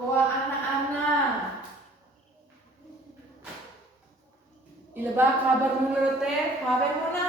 Koa anak-anak. Ilba kabar menurut pabe mana?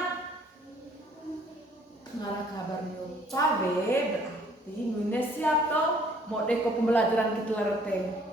Ngara kabar menurut pabe berarti mune siap toh mau deko pembelajaran kita larote.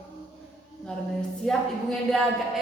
Ngara siap ibu ngende agak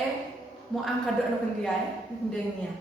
mau angkat doa no dia ndengnya.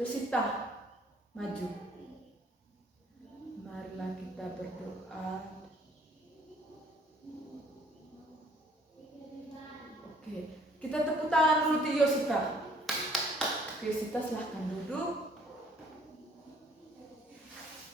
Terus kita maju. Marilah kita berdoa. Oke, kita tepuk tangan dulu Tio Yosita. Yosita silahkan duduk.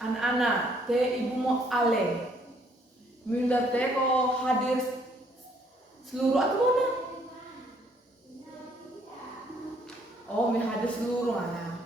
Anak-anak, ibu mau ale. Minta kok hadir seluruh atau mana? Oh, mau hadir seluruh anak.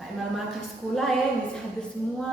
Nah, emang ke sekolah bisa hadir semua.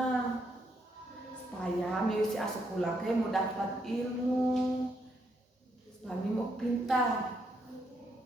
Supaya mesti sekolah mau dapat ilmu. Supaya mau pintar.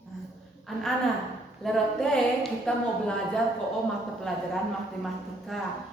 Nah, anak-anak, lerate kita mau belajar mata pelajaran matematika.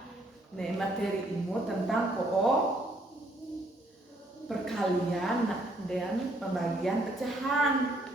Nih materi ilmu tentang perkalian dan pembagian pecahan.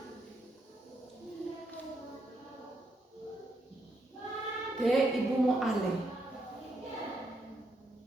Ibu mau ale.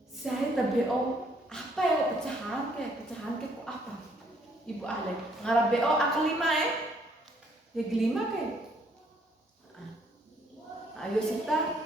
Saya TBO apa ya pecahan kok apa? Ibu ale. Ngarap BO angka 5 ya 5 ke. Ayo Sita.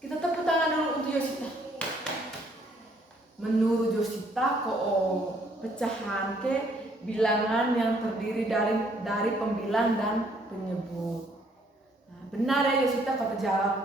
Kita tepuk tangan dulu untuk Yosita. Menurut Yosita pecahan bilangan yang terdiri dari pembilang dan penyebut. Nah, benar ya Yosita kata jawab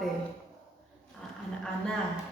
anak-anak.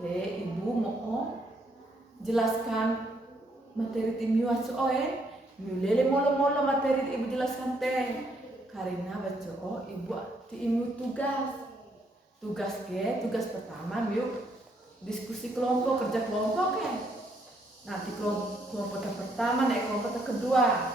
Ibu mau jelaskan materi tim yuas Mulele molo materi ibu jelaskan karena baca ibu ibu tugas pertama diskusi kelompok, kerja kelompok nanti kelompok pertama naik kelompok kedua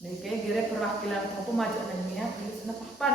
nih kira perwakilan kelompok maju anaknya tulis apa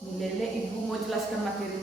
Milele ibu mau jelaskan materi.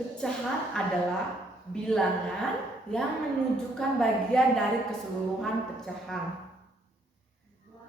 Pecahan adalah bilangan yang menunjukkan bagian dari keseluruhan pecahan.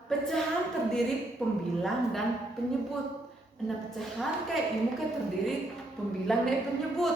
Pecahan terdiri pembilang dan penyebut. Nah pecahan ini terdiri pembilang dan penyebut.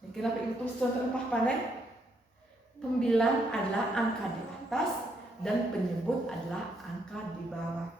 Ini kenapa itu contoh apa Pembilang adalah angka di atas dan penyebut adalah angka di bawah.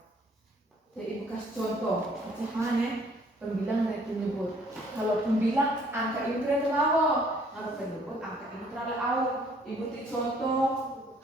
Jadi ibu kasih contoh pecahan pembilang dan penyebut. Kalau pembilang angka intra ke bawah, kalau penyebut angka intra ke bawah. Ibu ti contoh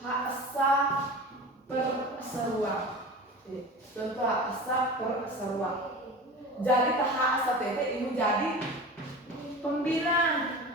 haksa perseruan. Contoh haksa perseruan. Jadi haksa ibu jadi pembilang.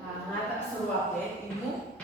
Nah, seruan ibu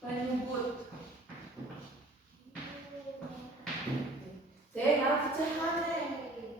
penyebut.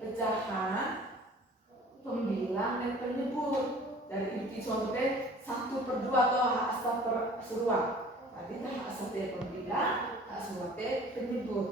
Pecahan pembilang dan penyebut. Dari inti contohnya 1/2 atau haksa perseruan. Tadi haksa pembilang, haksa penyebut.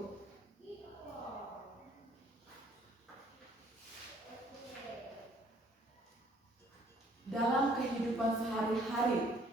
Dalam kehidupan sehari-hari,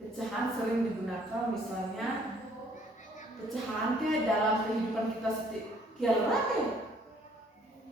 pecahan sering digunakan misalnya pecahan dalam kehidupan kita setiap hari.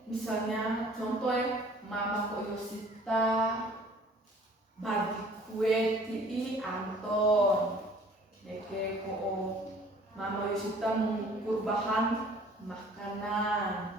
Misalnya contoh Mama Yosita bagi kue ti Anton. Neke Mama Yosita mengukur bahan makanan,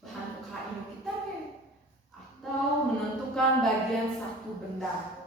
bahan kain kita atau menentukan bagian satu benda.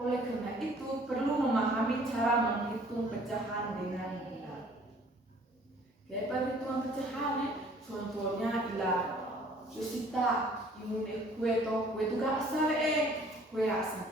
Oleh karena itu perlu memahami cara menghitung pecahan dengan benar. Perhitungan pecahan contohnya adalah Yosita imune kue itu gak asal kue asal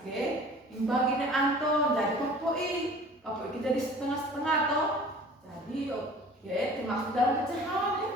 imbagi Anton jadi kapoi kita di setengah-setengah toh jadi termasuk dalam pecahan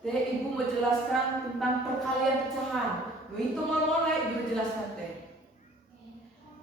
ibu menjelaskan tentang perkalian pecahan. Itu mau ibu jelaskan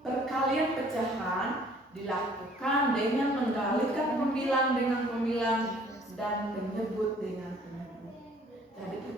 Perkalian pecahan dilakukan dengan menggalikan pembilang dengan pembilang dan penyebut dengan penyebut. Jadi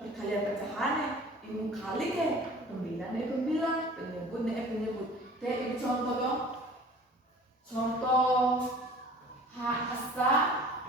perkalian pecahannya ibu kali ke pembilang dari pembilang, penyebut dari penyebut. Ibu contoh dong. Contoh H asa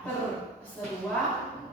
per asa 2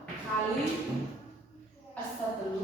kali asa 3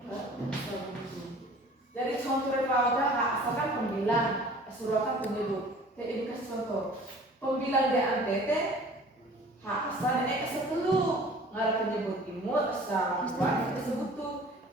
per asa 7. Jadi contoh pada H asa kan pembilang, asa 2 kan penyebut. Ibu kasih contoh. Pembilang di ANTT H asa dan asa 3 ngarep penyebut imut asa 2 asa 7.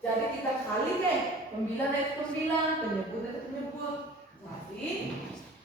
Jadi kita kali deh pembilang dari pembilang, penyebut dari penyebut. Jadi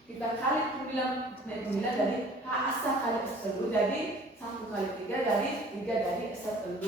kita kali pembilang dari pembilang jadi H asa kali asa 3 jadi 1 kali 3 jadi 3 jadi asa 3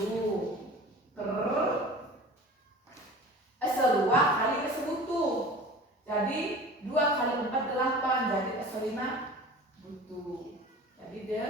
per asa 2 kali asa 7. Jadi 2 kali 4 8 jadi asa 5 butuh. Jadi dia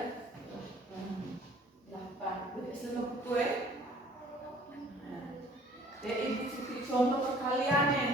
8 jadi asa 5 butuh ya. Jadi ibu contoh perkaliannya.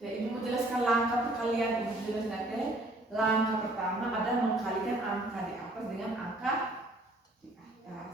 Jadi ibu menjelaskan langkah perkalian. Ibu jelaskan langkah pertama ada mengkalikan angka di atas dengan angka di atas.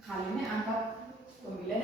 Kalinya angka pembilang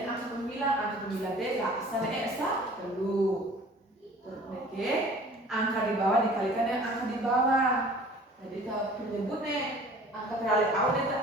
D asa asa 3. Oke, angka di bawah dikalikan dengan angka di bawah. Jadi kalau penyebutnya angka terali awal itu.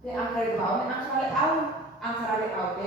Jadi angka di bawah ini angka rali awal. Angka rali awal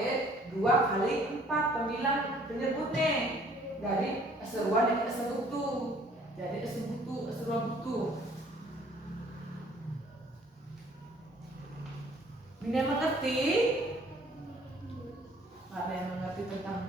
2 kali 4 pembilang penyebutnya. Jadi asa 2 dan asa 7. Jadi asa 2 butuh. Bina mengerti? Ada yang mengerti tentang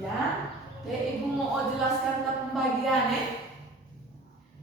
ya? Ibu mau jelaskan tentang pembagian ya?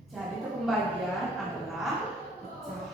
Jadi pembagian adalah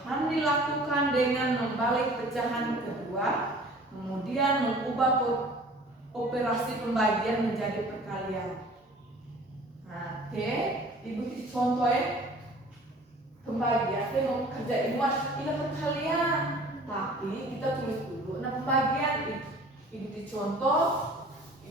pecahan dilakukan dengan membalik pecahan kedua, kemudian mengubah operasi pembagian menjadi perkalian. Nah, ibu kasih contoh ya. Pembagian mau kerja ilmuwan ini perkalian, tapi kita tulis dulu. Nah pembagian ibu kasih contoh,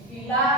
bila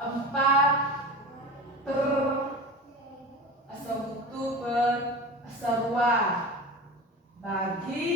4 per asa 1 per asa 2 bagi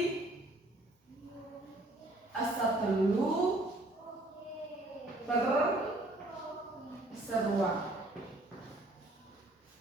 asa 3 per asa 2.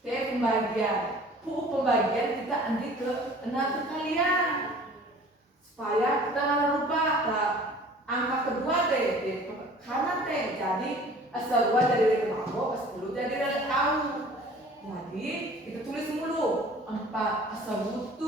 Pembagian. Pembagian kita ambil ke 6 perkalian supaya kita nggak lupa angka kedua kanan jadi asa 2 jadi dari bawah, asa 10 jadi dari awal. Jadi kita tulis dulu 4 asa 1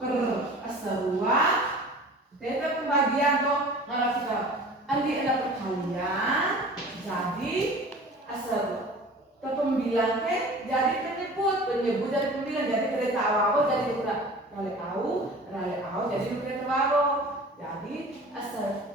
per asa 2. Pembagian toh ngarap kita andi ada perkalian jadi asa 2 pembilang jadi penyebut dari pembilang jadi kereta awal jadi rale au jadi kereta awal. Jadi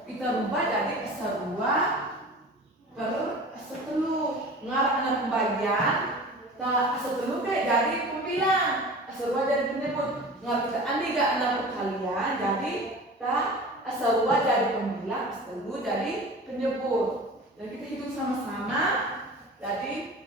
kita rubah jadi asa 2 per asa 3 ngarap dengan pembagian asa 3 jadi pembilang asa 2 jadi penyebut ngarap kita andi gak ada perkalian jadi asa 2 jadi pembilang asa 3 jadi penyebut. Dan kita hitung sama-sama jadi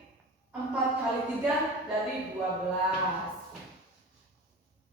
4 kali 3 jadi 12.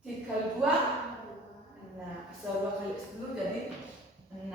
3 kali 2 nah asa 2 kali 10 jadi 6.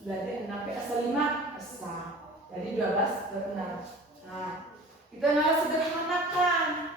Jadi 6 ke asa 5 asa. Jadi 12 per 6. Nah, kita nggak sederhanakan.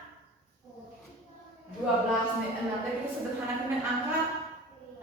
12 nih 6 tadi kita sederhanakan dengan angka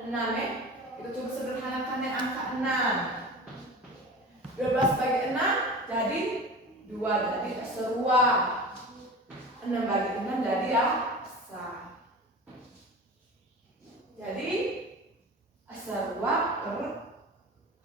6 ya. Kita coba sederhanakan dengan angka 6. 12 bagi 6 jadi 2 jadi asa 2. 6 bagi 6 jadi asa. Jadi asa 2 per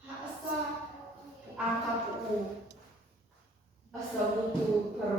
asa angka asa 1 per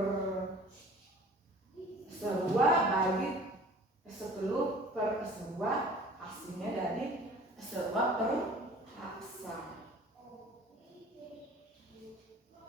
asa 2 bagi asa 3 per asa 2 hasilnya jadi asa 2 per asa.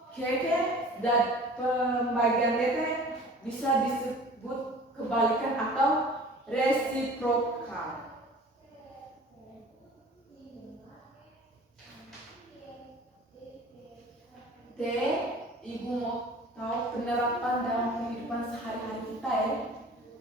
Oke, dan pembagian DT bisa disebut kebalikan atau resiprokal. Ibu mau tahu penerapan dalam kehidupan sehari-hari kita ya.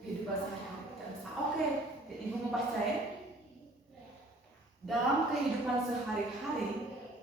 Kehidupan sehari-hari kita. Oke, ibu mau baca ya. Dalam kehidupan sehari-hari,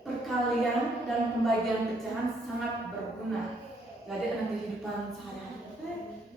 perkalian dan pembagian pecahan sangat berguna. Jadi dalam kehidupan sehari-hari kita,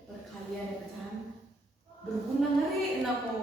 perkalian dan pecahan berguna ngeri nako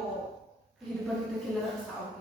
kehidupan kita kira rasa.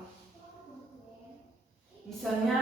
Misalnya,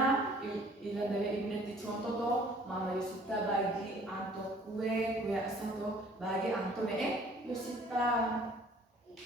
ilan dari ibu nanti contoh toh, Mama Yosita bagi Anto kue asal toh bagi Anto Yosita.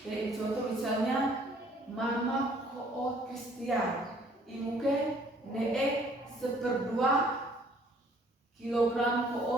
Kayak contoh misalnya, Mama ko Kristian, ibu ke seperdua kilogram ko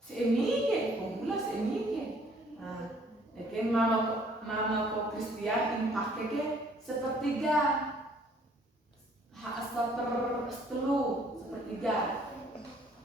seemike, gula seemike. Nah, kayak Mama ko Kristian ibu pakai ke sepertiga. Sepertiga.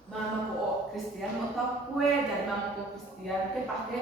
Mama ko Kristian mau tahu kue dari Mama ko Kristian ke pakai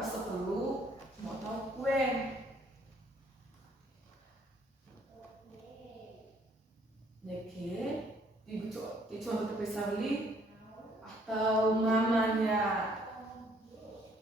sepuluh mau tahu kue. Oke, di contoh terpisah beli atau mamanya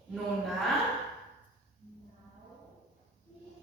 Nona,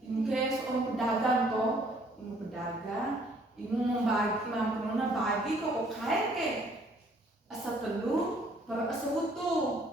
ini seorang pedagang toh. Ibu pedagang, ibu membagi Mama Nona bagi ke kain ke asa telu per asa utuh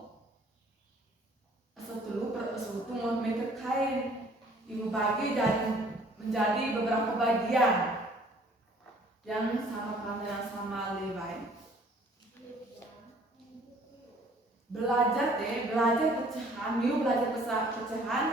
mau meter kain. Ibu bagi dan menjadi beberapa bagian yang sama panjang sama lebar. Belajar pecahan, Miu belajar pecahan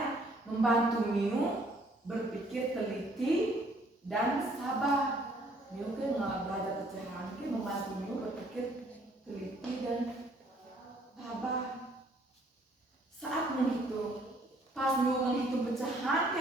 membantu Miu berpikir teliti dan sabar. Miu kan belajar pecahan membantu Miu berpikir teliti dan sabar. Saat menghitung, pas Miu menghitung pecahan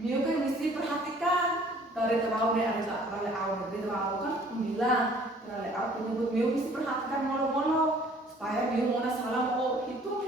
Miu kan mesti perhatikan dari terlalu ada awal dari terlalu kan bilang terlalu awal penyebut Miu mesti perhatikan molo-molo supaya Miu mau salah hitung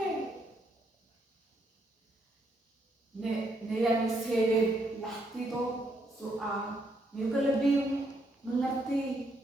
yang saya latih itu soal Miu kan lebih mengerti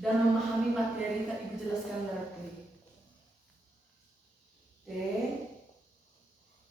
dan memahami materi yang ibu jelaskan nanti.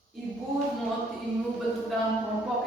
Ibu mau ilmu bentuk dalam kelompok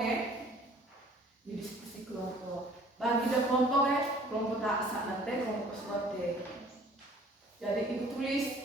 di diskusi kelompok. Bagi dalam kelompok kelompok tak asal nanti kelompok sesuatu. Jadi ibu tulis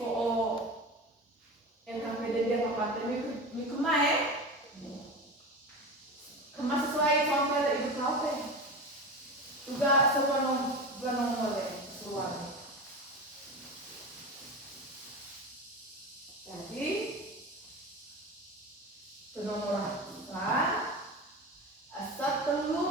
NKPD dia apa Miu kemai kemas sesuai contoh yang ibu tahu juga sebuah nomor keluar. Jadi penomoran asal telu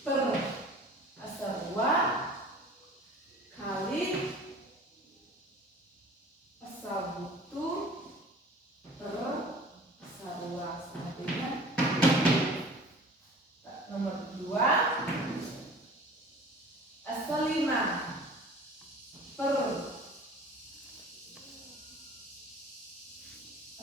per asal dua kali asal butu per asal dua sama dengan nomor 2 asal 5 per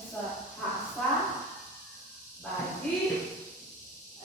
asal bagi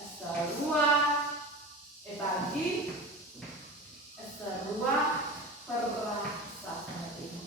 asal 2 bagi asal 2 per asal sama dengan.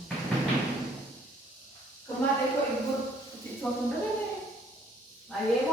Kemarin ibu contoh dulu Ayo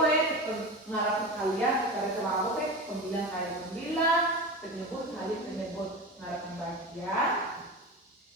ngarap kalian dari terlalu pembilang kali pembilang penyebut kali penyebut ngarap pembagian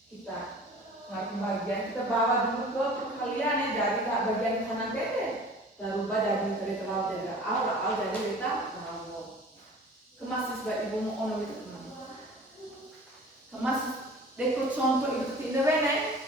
kita kita bawa dulu ke perkalian dari tak bagian kanan bete terubah dari terlalu dari awal dari kita terlalu kemas sebagai ibu mau ono itu kemas dekor contoh itu tidak benar.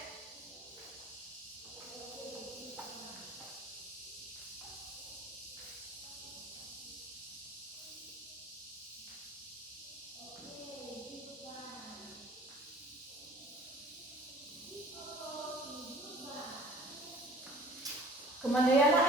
Kemana ya nak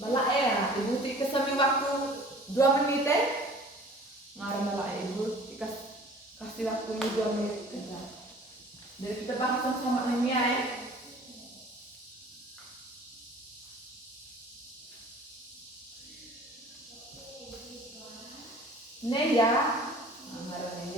Malak ibu kasih waktu 2 menit Ngarang malak ibu kasih waktu 2 menit Jadi kita bahas sama Nemia Ne ya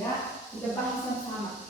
ya kita bahas sama.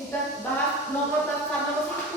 Kita bahas nomor satu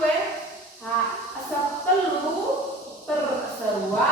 asal telu per serua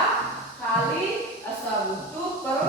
kali asal wutu per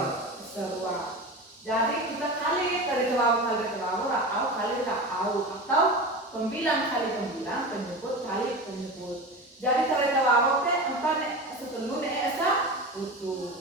serua. Jadi kita kali telawu atau kali rakau atau pembilang kali pembilang, penyebut kali penyebut. Jadi telawu teh 4 asal telu asal wutu.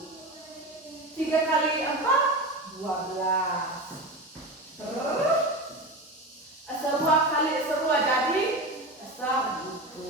3 kali 4 12. Terus serua kali serua jadi asal wutu.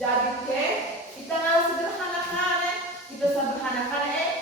Jadi kita harus sederhanakan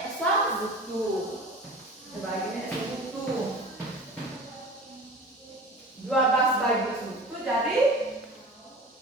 asal wutu. Sebagiannya asal wutu. 12 bagi wutu jadi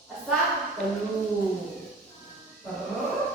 asal telu. Terus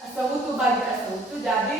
asal wutu bagi asal wutu jadi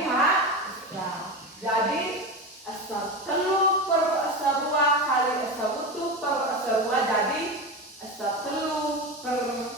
jadi asal telu per asal dua kali asal wutu per asal dua jadi asal telu per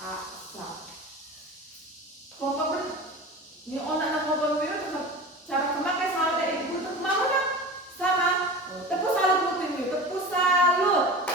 asal. Pokoknya ini onak ngomong cara memakai salad ibu itu kemana? Sama. Tepuk salut rutin ini, tepuk salut.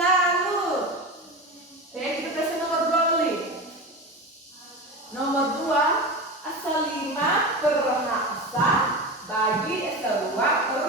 Salut. Oke, kita kasih nomor 2 kali. Nomor 2 asal 5 per asal bagi asal 2 per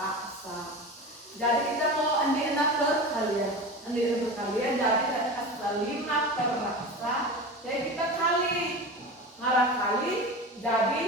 asal. Jadi kita mau andi 6 perkalian. Jadi asal 5 per asal. Jadi kita kali ngarah kali jadi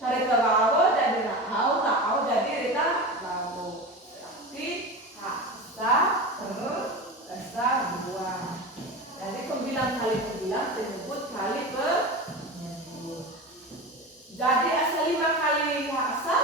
kareta lawo jadi rakau jadi reta lawo. Berarti asal per asal 2. Jadi pembilang kali pembilang, penyebut kali penyebut. Jadi asal 5 kali asal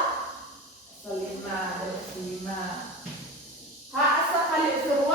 5 dari 5. Asal kali asal 2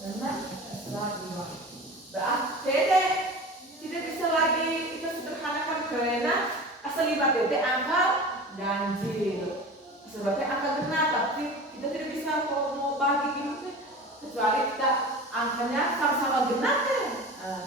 benar asal 2. Berarti tidak bisa lagi kita sederhanakan karena asal 5 tete angka ganjil. Sebabnya angka genap, tapi kita tidak bisa mau bagi gitu kecuali kita angkanya sama-sama genap kan.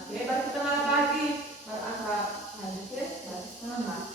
Oke, baru kita malah bagi baru angka ganjil baru sama.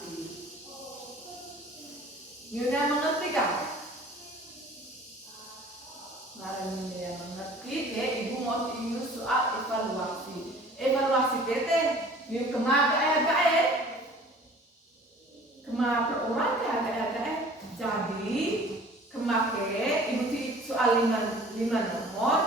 Yunia mengerti kan? Mari Yunia mengerti, ibu mau tinggal soal evaluasi. Evaluasi tete, yuk kemana kemana per orang jadi kemake ibu soal 5 nomor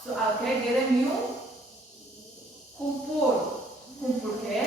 soal gere new kumpul ke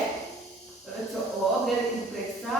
cowok gere ibu periksa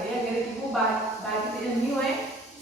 gere ibu bagi tidak new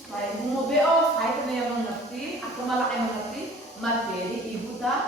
supaya ibu mau saya kena yang mengerti aku malah yang mengerti materi ibu tak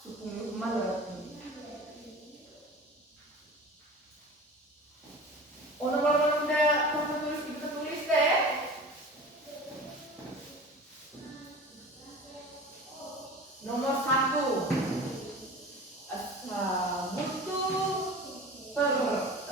supung malah. Nomor kita tulis deh. Nomor 1 asal wutu per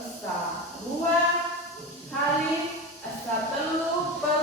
asal 2 kali asal telu per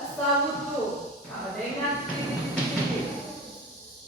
asal wutu. Ada ingat titik.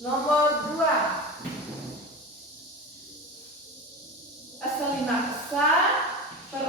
Nomor 2 asal 5 asal per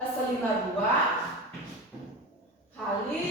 asal 5 2 kali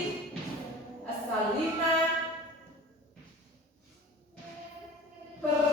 asal 5 per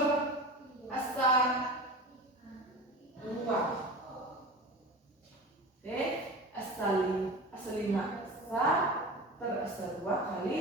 asal 2. Oke, asal 5 asal per asal 2 kali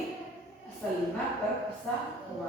asal 5 per asal 2.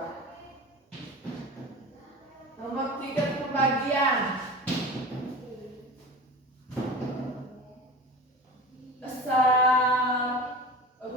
Nomor 3 pembagian. Asal 2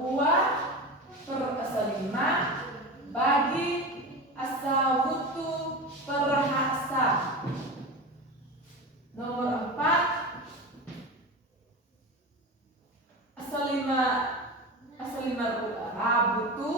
per asal 5 bagi asal wutu per asal. Nomor 4 asal 5 butu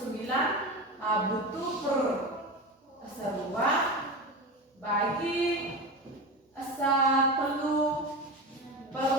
9 butu per asal 2 bagi asal telu per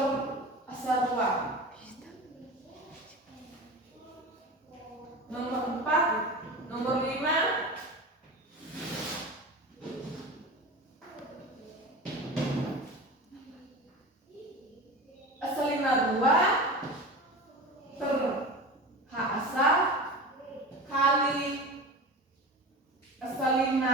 asal 2. Nomor 4 nomor 5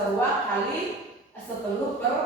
asa 2 kali asa 3 per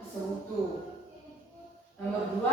asa 1. Nomor 2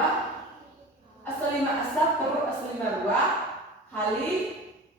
asa 5 asa per asa 5 2 kali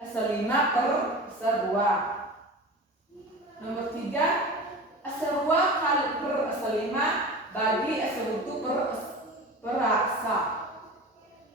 asa 5 per asa 2. Nomor 3 asa 2 kali per asa 5 bagi asa 1 per asa.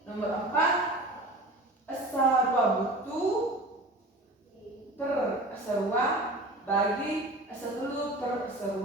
Nomor 4 asa 2 butu per asa 2 bagi asa 3 per asa 2.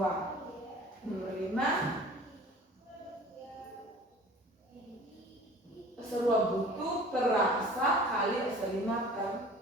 Nomor 5 asa 2 butu per asa kali asa 5 per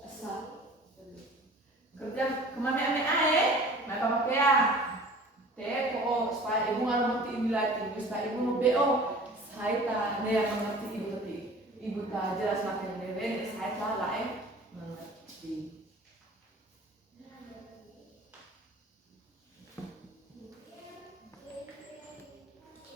asa 3. Kerja kemana ae? Nah kamu ya. Ko supaya ibu nggak mengerti ibu lagi, supaya ibu mau BO. Saya tak ada yang mengerti ibu tapi ibu tak jelas makin dewe, saya tak lain mengerti.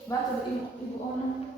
Baca ibu Ona.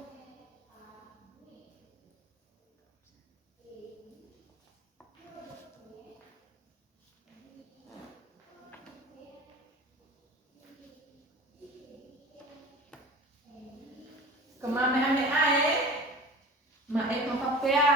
Kemana ame ae? Mae papapea.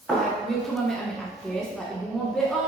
Saya ibu kemana ame ake, saya ibu mau BO.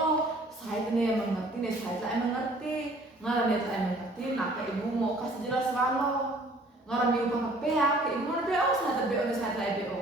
Saya ini yang mengerti, nih saya tak mengerti. Ngaran dia tak mengerti, maka ibu mau kasih jelas walau. Ngaran ibu papapea, ke ibu mau BO, saya tak BO, saya tak BO.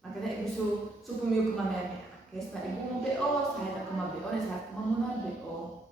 Makanya ibu su pemiu kemana ame ake, saya ibu mau BO, saya tak kemana BO, nih saya kemana BO.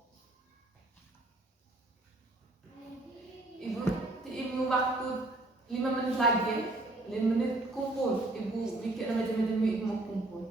Ibu waktu 5 menit lagi, 5 menit kumpul. Ibu bikin macam-macam ibu mau kumpul.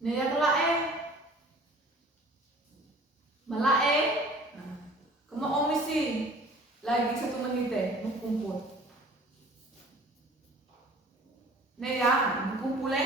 Nih ya malae, kamu omisi lagi 1 menit mau kumpul. Nih ya, kumpul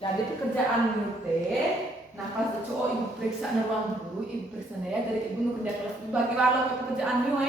Jadi pekerjaan nah pas cowok ibu periksa ruang dulu, ibu periksa ya dari ibu nu kerja kelas bagi walau pekerjaan ibu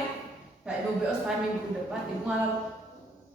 kayak ibu BO supaya minggu depan ibu ngalau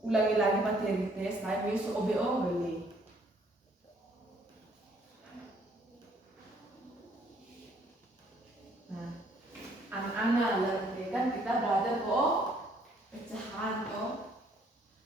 ulangi lagi materi tes supaya besok OBO beli. Nah, anak-anak lagi kan kita belajar kok pecahan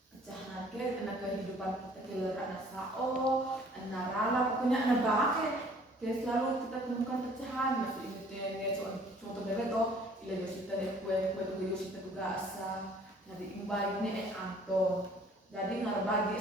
pecahan ke anak kehidupan kita kira anak sao, anak rala pokoknya anak bakal selalu kita temukan pecahan masih ingetnya contoh bebek toh ila yosita deh kue tuh yosita juga asa jadi imbal ini anto jadi ngar bagi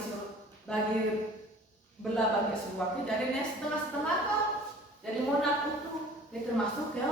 belah bagi sesuatu jadi ini setengah toh jadi mau nak itu dia termasuk ke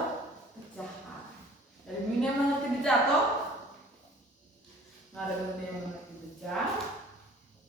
pecahan jadi ini mengerti dijatuh nggak ada yang mengerti bejat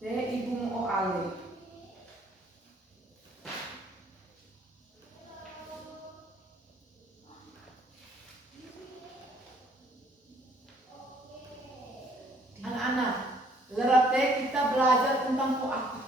teh ibu mau alih. Anak-anak, lerate kita belajar tentang apa?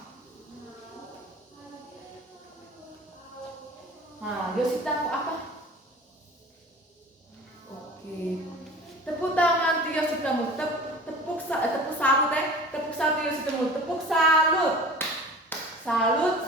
Nah, Yosita apa? Oke. Tepuk tangan tiga Yositamu. Tepuk salut Tepuk salut Yositamu. Tepuk salut. Salut.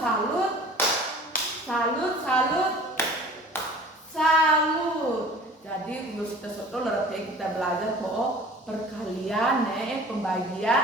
Jadi Yosita soto lerate kita belajar kok perkalian pembagian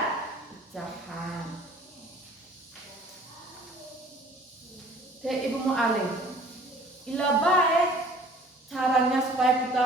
pecahan. Teh ibu mau alih. Ila baik caranya supaya kita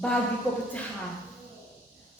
bagi ke pecahan.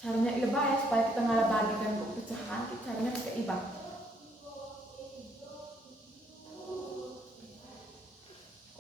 Caranya ila baik supaya kita ngalah bagikan ke pecahan. Caranya pakai iba.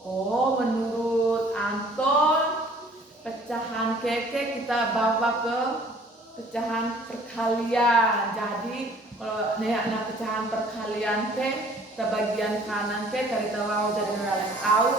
Oh, menurut Anton pecahan keke kita bawa ke pecahan perkalian. Jadi kalau nah pecahan perkalian ke bagian kanan ke karita waw jadi rale au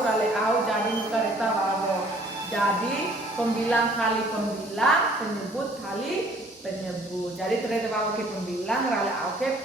jadi karita waw. Jadi pembilang kali penyebut kali penyebut. Jadi karita waw ke pembilang rale au ke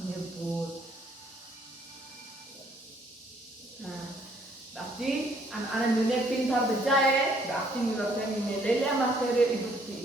menyebut. Nah, berarti anak-anak dunia pintar berjaya, berarti menurutnya menilai materi ibu ti.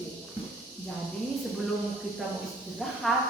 Jadi sebelum kita mau istirahat,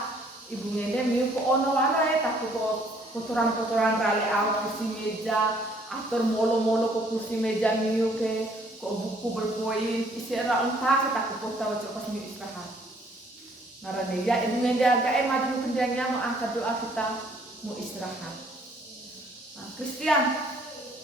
ibu nene miu ko ono warai tapi ko kotoran-kotoran rale au kursi meja, atur molo-molo ko kursi meja miu ke ko buku berpoin isi era entah tak ko tahu coba pas miu istirahat. Narane ya ibu nene agak maju kendangnya mau angkat doa kita mau istirahat. Nah, Christian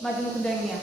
maju kendangnya.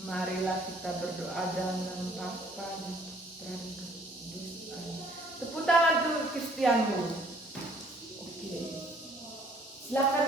Marilah kita berdoa dalam Bapa dan Putra dan Kudus. Tepuk tangan dulu Kristianmu. Oke. Silakan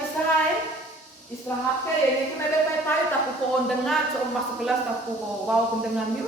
istirahat ke ini kita dapat tahu tak ko dengar so masuk kelas tak ko wow pendengar ni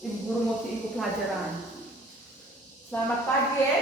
ibu guru mau ikut pelajaran. Selamat pagi